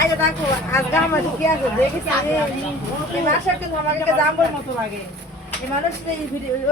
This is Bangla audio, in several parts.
আজ দেখো আজকে আমার কি আছে দেখেছি এই ভাষা কিন্তু আমাকে জাম্বুর মতো লাগে। এই মানুষ এই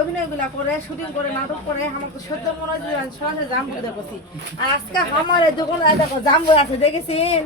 অভিনয়গুলা করে শুটিং করে নাটক করে আমাকে তো সদ্য মনে হয় যে সরাসরি জাম্বু দেখছি। আর আজকে আমার এই দোকানে দেখো জাম্বু আছে দেখেছেন?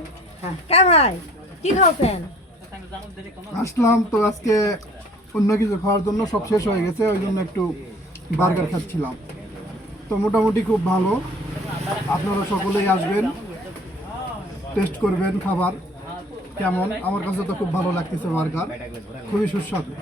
কে ভাই কি খাওছেন? আসলাম তো আজকে অন্য কিছু খাওয়ার জন্য সব শেষ হয়ে গেছে, ওই জন্য একটু বার্গার খাচ্ছিলাম। তো মোটামুটি খুব ভালো, আপনারা সকলেই আসবেন, টেস্ট করবেন খাবার কেমন। আমার কাছে তো খুব ভালো লাগতেছে, বার্গার খুবই সুস্বাদু।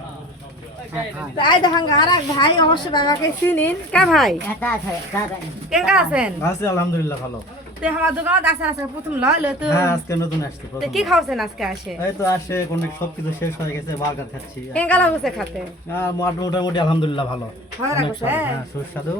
তাই দেখান আর এক ভাই অবশ্যই বাবাকে চিনিন। কে ভাই কেঙ্কা আছেন? আছি আলহামদুলিল্লাহ ভালো। তো আমার দোকানে আসেন আজকে প্রথম লয় তো হ্যাঁ আজকে নতুন আসছে তো কি খাওছেন আজকে আসে? এই তো আসে কোন সবকিছু শেষ হয়ে গেছে, বার্গার খাচ্ছি। কেঙ্কা লাগছে খেতে? মোটামুটি আলহামদুলিল্লাহ ভালো, ভালো অনেক লাগছে? স্বাদ, হ্যাঁ সুস্বাদু।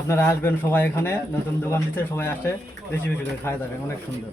আপনারা আসবেন সবাই, এখানে নতুন দোকান দিচ্ছে, সবাই আসে বেশি বেশি করে খায় যাবে, অনেক সুন্দর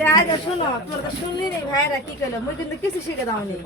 তাই তো শুনো, তোমরা তো শুনলি নি ভাইরা কি কইলো, মুই কিন্তু কিছু শিখে দাওনি,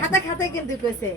খাতে খাতে কিন্তু কইছে।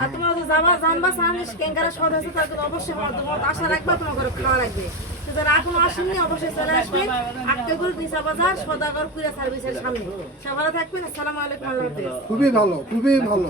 আর তোমরা তো জানবা সামনে কেঙ্কারা সদ আছে, তার কিন্তু অবশ্যই আমার তোমার আশা রাখবা, তোমার ঘরে খাওয়া লাগবে। তো যারা এখনো আসেননি অবশ্যই চলে আসবেন। আক্কেগুল নিসা বাজার সদাগর কুরিয়া সার্ভিসের সামনে। সবাই ভালো থাকবেন। আসসালামু আলাইকুম। আল্লাহ হাফেজ। খুবই ভালো, খুবই ভালো।